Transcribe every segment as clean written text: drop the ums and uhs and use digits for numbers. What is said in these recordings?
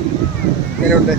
ഇങ്ങനെയുണ്ട്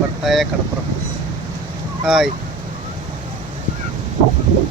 പട്ടായ കടപ്പുറം. ഹായ്,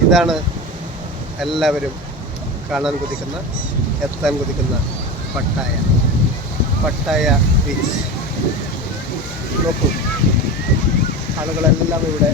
ഇതാണ് എല്ലാവരും കാണാൻ കൊതിക്കുന്ന, എത്താൻ കൊതിക്കുന്ന പട്ടായ ബീച്ച്. നോക്കൂ, ആളുകളെല്ലാം ഇവിടെ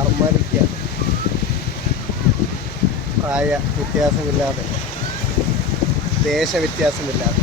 ആർമാദിക്കുകയാണ്. പ്രായ വ്യത്യാസമില്ലാതെ, ദേശവ്യത്യാസമില്ലാതെ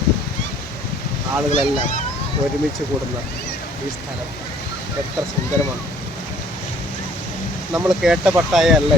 ആളുകളെല്ലാം ഒരുമിച്ച് കൂടുന്ന ഈ സ്ഥലം എത്ര സുന്ദരമാണ്. നമ്മൾ കേട്ട പട്ടായ അല്ല.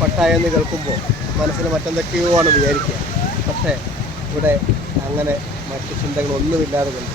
പട്ടായ എന്ന് കേൾക്കുമ്പോൾ മനസ്സിന് മറ്റെന്തൊക്കെയോ ആണ് വിചാരിക്കുക. പക്ഷേ ഇവിടെ അങ്ങനെ മറ്റു ചിന്തകളൊന്നുമില്ലാതെ കൊണ്ട്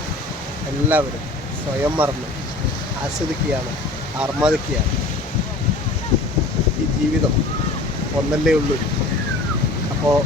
എല്ലാവരും സ്വയം മറന്ന് ആസ്വദിക്കുകയാണ്, ആർമാദിക്കുകയാണ്. ഈ ജീവിതം ഒന്നല്ലേ ഉള്ളൂ. അപ്പോൾ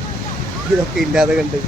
ഇതൊക്കെ ഇല്ലാതെ കണ്ട്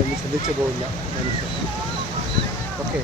എന്ന് ചിന്തിച്ചു പോകുന്ന മനുഷ്യർ. ഓക്കെ,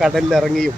കടലിലിറങ്ങിയും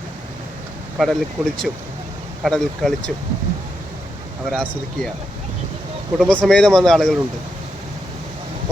കടലിൽ കുളിച്ചും കടലിൽ കളിച്ചും അവരാസ്വദിക്കുകയാണ്. കുടുംബസമേതം വന്ന ആളുകളുണ്ട്,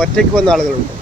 ഒറ്റയ്ക്ക് വന്ന ആളുകളുണ്ട്.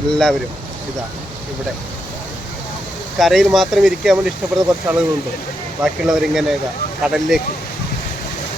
എല്ലാവരും ഇതാ ഇവിടെ കരയിൽ മാത്രം ഇരിക്കാൻ വേണ്ടി ഇഷ്ടപ്പെടുന്ന കുറച്ച് ആളുകളുണ്ട്. ബാക്കിയുള്ളവരിങ്ങനെ ഇതാ കടലിലേക്ക്,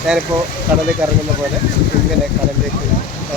ഞാനിപ്പോൾ കടലിലേക്ക് ഇറങ്ങുന്ന പോലെ ഇങ്ങനെ കടലിലേക്ക്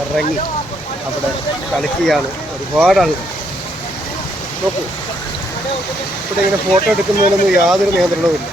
ഇറങ്ങി അവിടെ കളിക്കുകയാണ് ഒരുപാട് ആളുകൾ. നോക്കൂ, ഇവിടെ ഇങ്ങനെ ഫോട്ടോ എടുക്കുന്നതിനൊന്നും യാതൊരു നിയന്ത്രണവുമില്ല.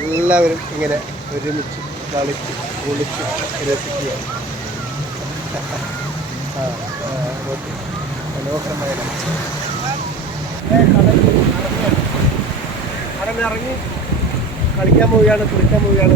എല്ലാവരും ഇങ്ങനെ ഒരുമിച്ച് കളിച്ച് കുളിച്ച് രസിക്കുകയാണ്. ഓക്കെ, മനോഹരമായ കടലിറങ്ങി കളിക്കാൻ പോവുകയാണ്, കുളിക്കാൻ പോവുകയാണ്.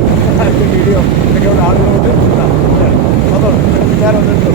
വീഡിയോ ഇതൊക്കെയുള്ള ആളുകളോട് ഞാൻ വന്നിട്ടു.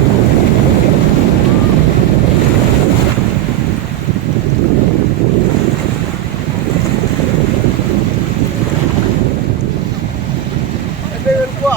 എന്റെ കേൾക്കുക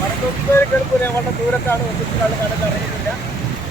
വടക്കോട്ട് കേൾക്കൂല. വളരെ ദൂരത്താണ്, ഒന്നിച്ചാണ് കടൽ അറിയുന്നില്ല.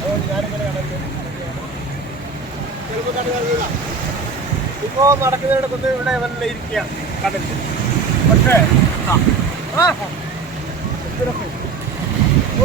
അതുകൊണ്ട് ഞാനിങ്ങനെ കടലിൽ ചിലപ്പോൾ കടലില്ല. ഇപ്പോൾ നടക്കുന്നതിടത്തൊന്ന് ഇവിടെ വല്ല ഇരിക്കുകയാണ് കടലിൽ. പക്ഷേ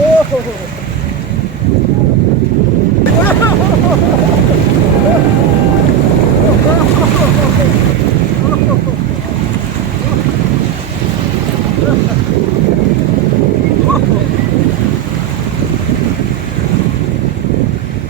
ഓഹോ,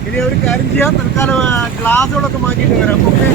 ഇനി ഒരു കാര്യം ചെയ്യാം, തൽക്കാലം ഗ്ലാസുകളൊക്കെ മാറ്റിയിട്ട് വരാം. ഓക്കെ,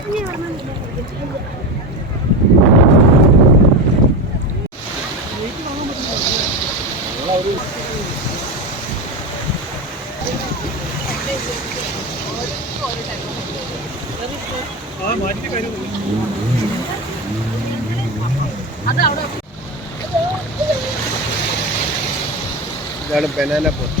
ഇതാണ് banana boat.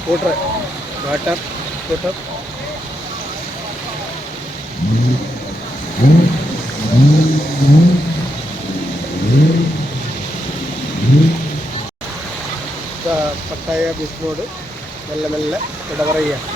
Scooter, water scooter. Pattaya ബീച്ചിനോട് മെല്ലെ മെല്ലെ വിട പറയുകയാണ്.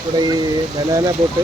ഇവിടെ ഈ ബനാന ബോട്ട്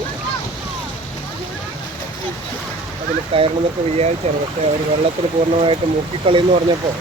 അതിൽ കയറണമെന്നൊക്കെ വിചാരിച്ചാണ്. പക്ഷേ അവർ വെള്ളത്തിൽ പൂർണ്ണമായിട്ട് മുക്കിക്കളി എന്ന് പറഞ്ഞപ്പോൾ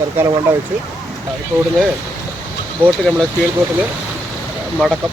തൽക്കാലം കൊണ്ട വെച്ചു. ഇപ്പോൾ ഇവിടുന്ന് ബോട്ടിൽ, നമ്മുടെ സ്പീഡ് ബോട്ടിൽ മടക്കം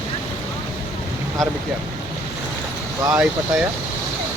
ആരംഭിക്കുകയാണ്. Bye Pattaya.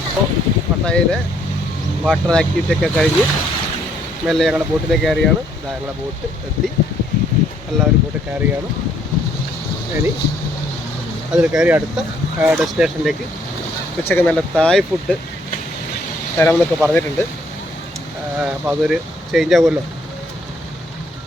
അപ്പോൾ പട്ടായയിൽ വാട്ടർ ആക്ടിവിറ്റി ഒക്കെ കഴിഞ്ഞ് മെല്ലെ ഞങ്ങളുടെ ബോട്ടിലേക്ക് കയറിയാണ്. ഇതാ ഞങ്ങളുടെ ബോട്ട് എത്തി, എല്ലാവരും ബോട്ട് കയറിയാണ്. ഇനി അതിൽ കയറി അടുത്ത ഡെസ്റ്റിനേഷനിലേക്ക്. ഉച്ചയ്ക്ക് നല്ല തായ് ഫുഡ് തരാമെന്നൊക്കെ പറഞ്ഞിട്ടുണ്ട്. അപ്പോൾ അതൊരു ചേഞ്ച് ആകുമല്ലോ.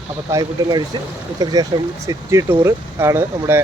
അപ്പോൾ തായ് ഫുഡും കഴിച്ച് ഉച്ചയ്ക്ക് ശേഷം സിറ്റി ടൂറ് ആണ് നമ്മുടെ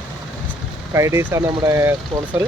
കൈഡീസാണ് നമ്മുടെ സ്പോൺസർ,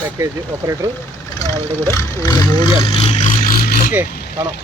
പാക്കേജ് ഓപ്പറേറ്റർ. അവരുടെ കൂടെ പോവുകയാണ്. ഓക്കെ, കാണാം.